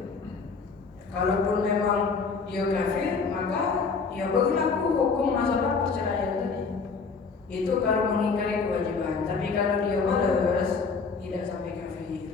Kalaupun memang dia kafir, maka dia berlaku hukum masalah perceraian tadi. Itu kalau mengingkari kewajiban. Tapi kalau dia malas, tidak sampai kafir.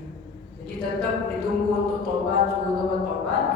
Jadi tetap ditunggu untuk tobat, suruh tobat.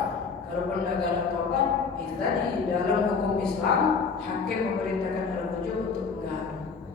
Kalaupun agak tobat, itu tadi dalam hukum Islam, hakim memerintahkan al-wujub untuk enggak.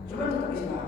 Cuma tetap Islam.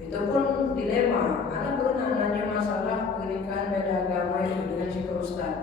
Itu pun dilema. Karena pernah nanya masalah pernikahan beda agama itu dengan sikap ustaz.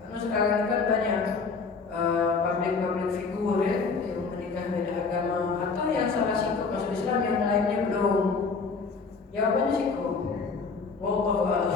Karena sekarang ini kan banyak public figur ya, yang menikah beda agama atau yang salah sikap masuk Islam, yang lainnya belum. Jawabannya sikap. Wallahu a'lam.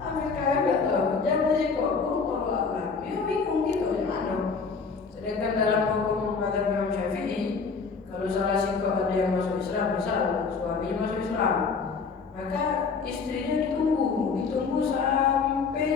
Sampai sekarang nggak tahu. Jawabannya sikap. Wallahu a'lam. Ya bingung gitu gimana. Sedangkan dalam hukum mazhab Imam Syafi'i, kalau salah sikap ada yang masuk Islam, misal suaminya masuk Islam, maka istrinya ditunggu sampai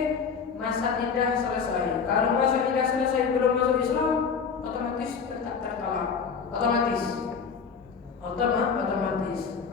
masa iddah selesai. Kalau masa iddah selesai belum masuk Islam, otomatis tertalak. Otomatis.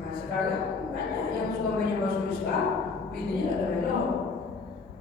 Nah, sekarang banyak yang suaminya masuk Islam, bininya ada belok,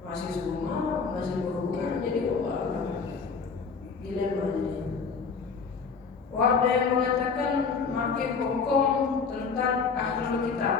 masih semua masih berhubungan, jadi dilema jadi. Ada yang mengatakan makin hukum tentang ahlul kitab.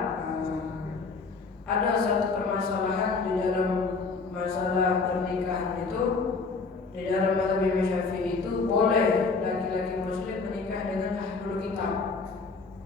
Ada satu permasalahan di dalam masalah pernikahan itu. Di dalam mazhab Imam Syafi'i itu boleh laki-laki muslim menikah dengan ahlul kitab,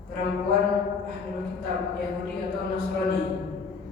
perempuan ahlul kitab Yahudi atau Nasrani.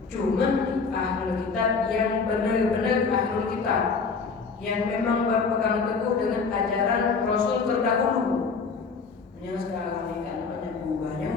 Cuman ahlul kitab yang benar-benar ahlul kitab, yang memang berpegang teguh dengan ajaran Rasul terdahulu. Yang sekarang ini kan banyak berubahnya,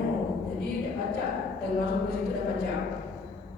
jadi tidak baca dan masuk ke situ tidak baca,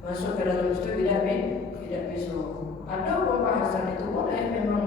masuk ke dalam situ tidak bisa. Ada pembahasan itu boleh memang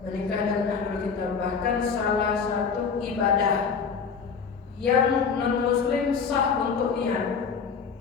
menikah dengan ahlul kitab, bahkan salah satu ibadah yang non muslim sah untuk niat.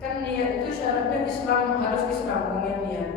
Kan niat itu syaratnya Islam, harus Islam punya niat.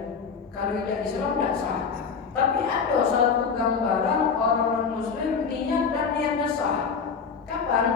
Kalau tidak Islam tidak sah. Tapi ada satu gambaran orang non muslim niat dan niatnya sah. Kapan?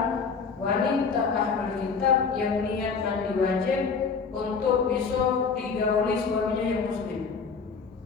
Wanita ahlul kitab yang niat mandi wajib untuk bisa digauli suaminya yang muslim,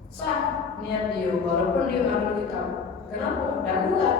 sah niat dia walaupun dia ahlul kitab. Kenapa? Darurat.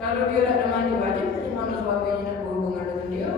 Kalau dia tidak ada mandi wajib, bagaimana suaminya tidak berhubungan dengan dia?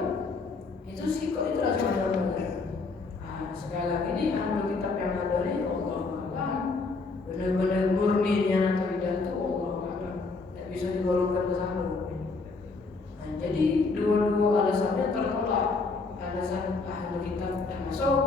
Itu sih kok itu rasa benar. Sekali lagi ini ahlul kitab yang ada ini Allah alam, benar-benar murninya atau tidak itu Allah alam, tidak bisa digolongkan ke sana. Jadi dua-dua alasannya tertolak. Alasan ahlul kitab tidak masuk,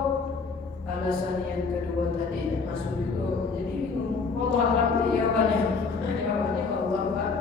alasan yang kedua tadi tidak masuk juga. Jadi bingung. Allah alam jawabannya. Jawabannya Allah alam.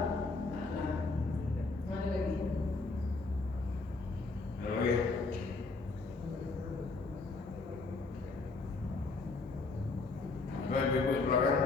Mana lagi? Ibu belakang.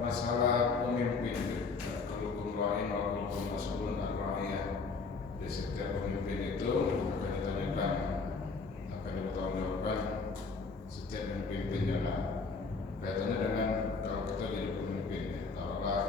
Masalah pemimpin, kullukum ra'in wa kullukum mas'ulun an ra'iyah. Di setiap pemimpin itu akan ditanyakan, akan dipertanggungjawabkan setiap yang pimpinnya lah. Kaitannya dengan kalau kita jadi pemimpin, taruhlah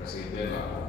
presiden lah,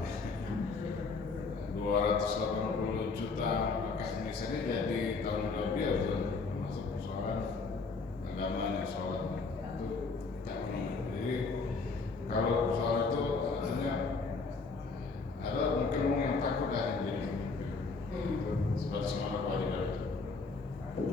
280 juta rakyat Indonesia ini jadi tanggung jawab dia tuh, termasuk persoalan agamanya, sholat itu tak perlu. Jadi kalau soal itu artinya ada mungkin orang yang takut dari jadi sebatas mana kewajiban itu.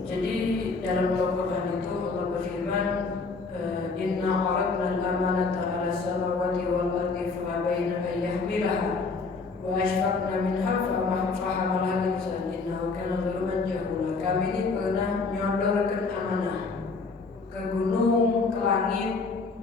Jadi dalam Al-Quran itu Allah berfirman, Inna aradna al-amanata ala samawati wal ardi fa'abaina an yahmilaha wa ashfaqna minha fahamalah al-insan innahu kana zaluman jahula. Kami ini pernah menyodorkan amanah ke gunung, ke langit,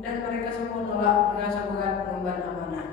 dan mereka semua nolak, merasa berat mengemban amanah.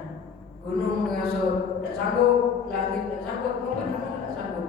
Gunung merasa tidak sanggup, langit tidak sanggup, mengemban amanah tidak sanggup.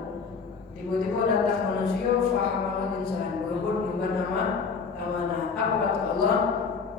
Tiba-tiba datang manusia, fahamalah insan, berebut mengemban amanah. Apa kata Allah?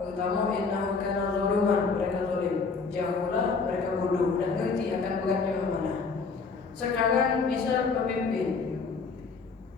Pertama, innahu kana zaluman, mereka zalim. Jahula, mereka bodoh dan ngerti akan beratnya amanah. Sekarang misal pemimpin,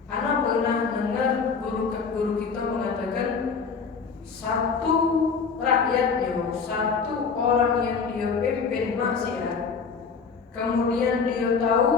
anak pernah dengar guru kita mengatakan satu rakyatnya, satu orang yang dia pimpin maksiat, kemudian dia tahu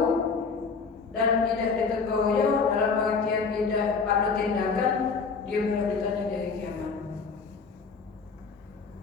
dan tidak ditegurnya dalam artian tidak pada tindakan, dia pernah ditanya dari kiamat.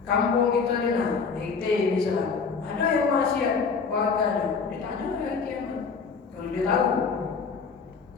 Kampung kita ini, RT misalnya, ada yang maksiat warganya, ditanya dari kiamat. Kalau dia tahu,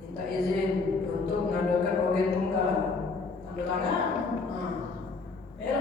minta izin untuk mengadakan organ tunggal, tanda tangan.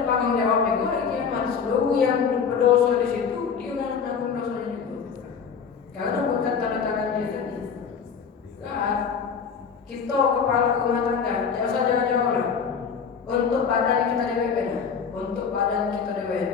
Tanggung jawab juga hari kiamat. Seluruh yang berdosa di situ, dia akan menanggung dosanya juga. Karena bukan tanda tangan dia tadi. Kita kepala rumah tangga, jangan jauh lah. Untuk badan kita dewek, untuk badan kita dewek,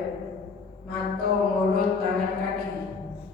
mata, mulut, tangan, kaki,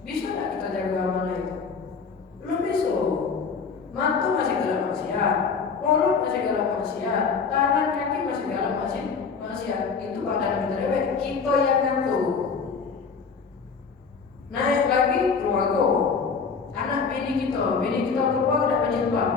bisa tak kita jaga amanah itu? Belum bisa. Mata masih galak maksiat, mulut masih galak maksiat, tangan, kaki masih galak maksiat. Itu badan kita dewek, kita yang ngatur. Naik lagi keluarga, anak bini kita keluar tidak berjilbab,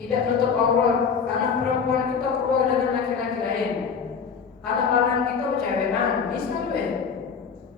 tidak tutup aurat. Anak perempuan kita keluar dengan laki-laki lain, anak lanang kita bercewekan, misalnya.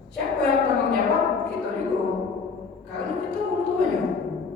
Siapa yang tanggung jawab? Kita juga. Karena kita bertuanya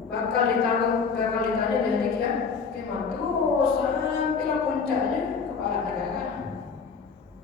bakal ditanya dari kiamat terus sampai puncaknya kepala negara.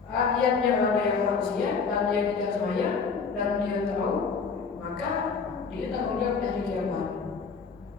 Rakyatnya ada yang maksiat, ada yang tidak sembahyang, dan dia tahu, maka dia tanggung jawab dari kiamat.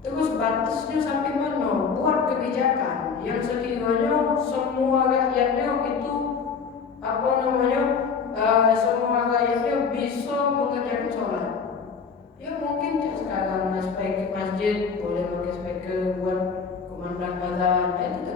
Terus batasnya sampai mana? Buat kebijakan yang sekiranya semua rakyatnya itu semua rakyatnya bisa mengerjakan sholat. Ya mungkin sekarang aspek masjid boleh pakai speaker buat kumandang azan, itu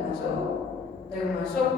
termasuk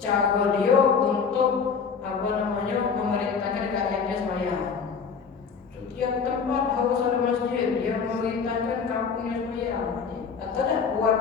cara dia untuk memerintahkan rakyatnya sembahyang. Setiap tempat harus ada masjid, dia memerintahkan kampungnya sembahyang. Atau tidak buat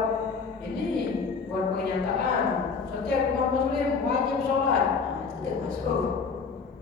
pernyataan setiap umat muslim wajib sholat, itu termasuk.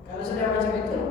Kalau sudah macam itu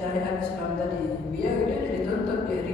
syariat Islam tadi. Biar dia dituntut di hari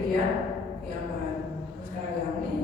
kiamat. Sekarang ini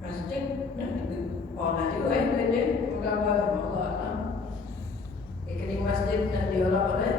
masjid orang juga dia mengapa Allah ini masjid dan diolah oleh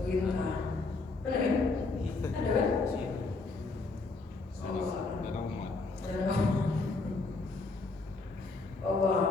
bagaimana? Benar kan? Ada kan? dan umat. Allah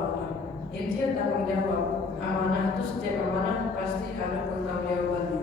intinya tanggung jawab. Amanah itu setiap amanah pasti ada pertanggungjawabannya.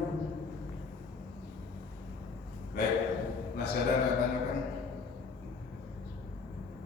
Baik, masih ada yang tanyakan?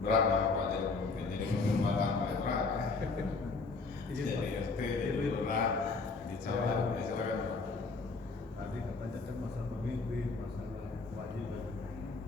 Berat lah Pak jadi pemimpin, jadi pemimpin rumah berat. Jadi RT, jadi lurah, jadi camat, ya silakan Pak. Tadi katanya kan masalah pemimpin, masalah wajib.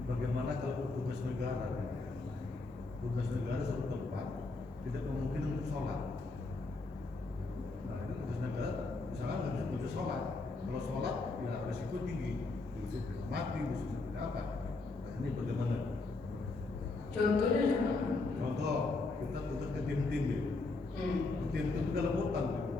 Bagaimana kalau tugas negara? Tugas negara suatu tempat tidak memungkinkan untuk sholat. Nah itu tugas negara, misalkan nggak bisa sholat. Kalau sholat ya risiko tinggi, bisa mati, bisa apa? Nah, ini bagaimana? Contohnya Contoh kita tugas ke tim-tim gitu. Tim itu dalam hutan gitu.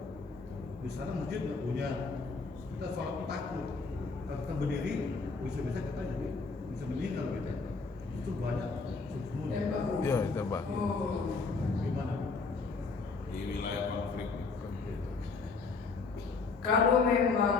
Di sana masjid nggak punya, kita sholat takut. Kalau kita berdiri bisa-bisa kita jadi bisa meninggal gitu. Itu banyak semuanya. Iya, ditambah. Gimana? Di wilayah konflik. kalau memang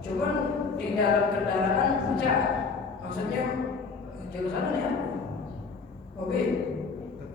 cuman di dalam kendaraan pecah, maksudnya jurusan ya mobil.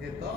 Kita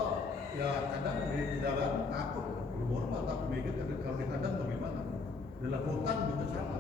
ya kadang di kendaraan takut berubah tapi mikir kalau di kandang bagaimana? Dalam hutan juga sama.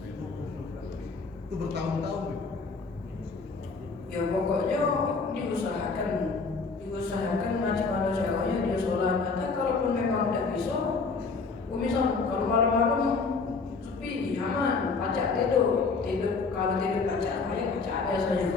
Nah, itu bertahun-tahun gitu. Ya pokoknya diusahakan macam mana caranya dia sholat. Atau kalaupun memang tidak bisa, misal kalau malam-malam sepi, aman, pacak tidur kalau tidur pacak, pacak biasanya.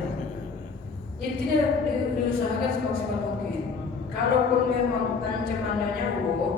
Intinya diusahakan semaksimal mungkin. Kalaupun memang ancamannya nyawa,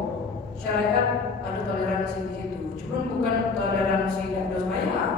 syariat ada toleransi di situ. Cuman bukan toleransi tidak bersemayam,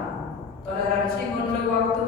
toleransi mengenai waktu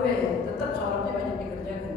tetap sholatnya banyak dikerjakan.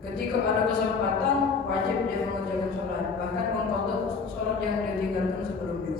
Ketika ada kesempatan wajib dia mengerjakan sholat. Bahkan mengkodok sholat yang ditinggalkan sebelumnya.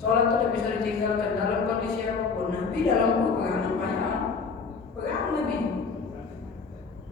Sholat itu tidak bisa ditinggalkan dalam kondisi apapun. Nabi dalam pegangan banyak, pegangan Nabi.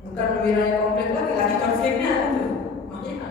Bukan wilayah konflik lagi konfliknya itu. Makanya.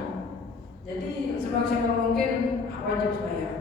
Jadi semaksimal mungkin wajib sembahyang.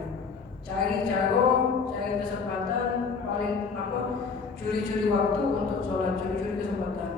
Cari kesempatan paling curi-curi waktu untuk sholat, curi-curi kesempatan.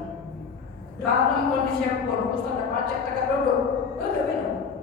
Dalam kondisi apapun, Ustaz ada pacak tegak duduk benar.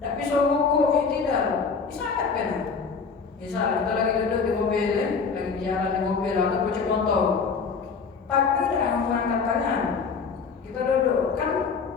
Tidak bisa rukuk, tidak. Bisa kan benar. Misal kita lagi duduk di mobil, lagi jalan di mobil atau kunci motor. Tapi dah mengangkat tangan. Kita duduk, kan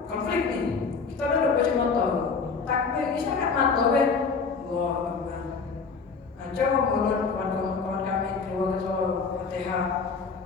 konflik nih. Kita duduk kunci motor. Takbir, bisa kan mata Allahu Akbar. Coba menurut kawan-kawan kami keluar ke Solo, Fatihah.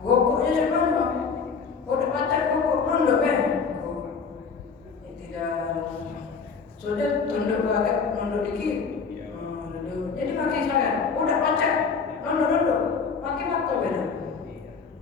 Rukuknya cuman udah baca rukuk nunduk tidak. Sudah tunduk agak nunduk dikit. Jadi makin saya udah baca nunduk makin mata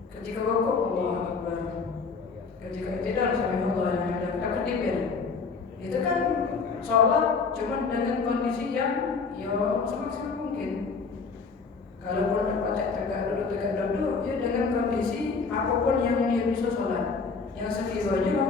ketika rukuk Allahu Akbar. Ketika tidak sampai Allah yang ada ketip itu kan sholat cuma dengan kondisi yang semaksimal mungkin. Kalaupun dapat tegak duduk ya dengan kondisi apapun yang dia bisa sholat, yang sekiranya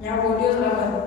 nyawa dia selamat,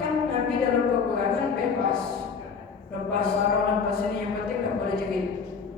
kan Nabi dalam peperangan bebas, lepas sarung lepas ini yang penting tak boleh jepit.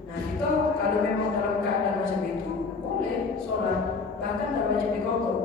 Nah kita kalau memang dalam keadaan macam itu boleh sholat, bahkan tak wajib dikotor.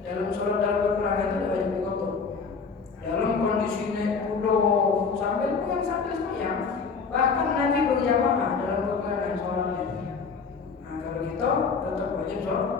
Dalam sholat dalam peperangan itu tak wajib dikotor. Dalam kondisi naik kuda sambil sembahyang, bahkan Nabi berjamaah dalam peperangan sholatnya. Nah kalau kita tetap wajib sholat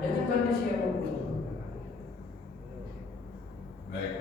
dengan kondisi apapun. Baik,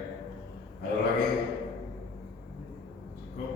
ada lagi? Cukup.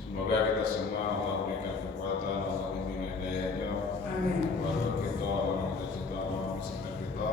Semoga kita semua Allah berikan kekuatan, Allah bimbing hidayahnya. Keluarga kita, orang kita, orang sekitar kita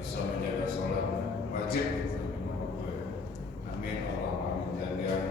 bisa menjaga sholat wajib. Amin. Allahumma amin. Dan yang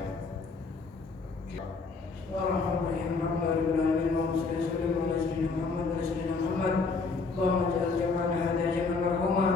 اللهم اجعل جمعنا هذا جمعا مرحوما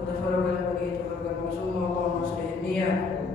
وتفرقنا بقية فرقا معصوما اللهم اصلح النية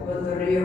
والذرية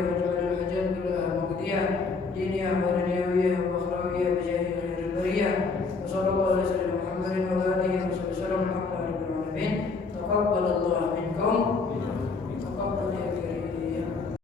diniyah wa dunyawiyah